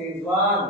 is one.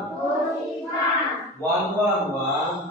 One, one, one.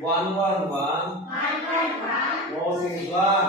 One, one, one. Nose is one.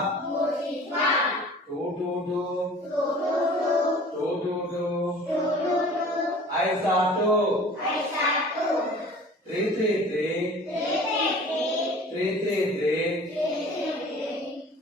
Two, two, two. Two, two, two. Eyes are two. Three, three, three. Three, three, three.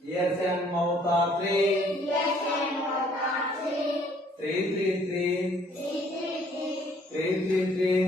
Ears and mouth are three. Three, three, three. Three, three, three.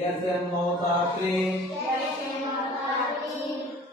Ears and mouth are three.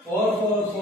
Four, four, four.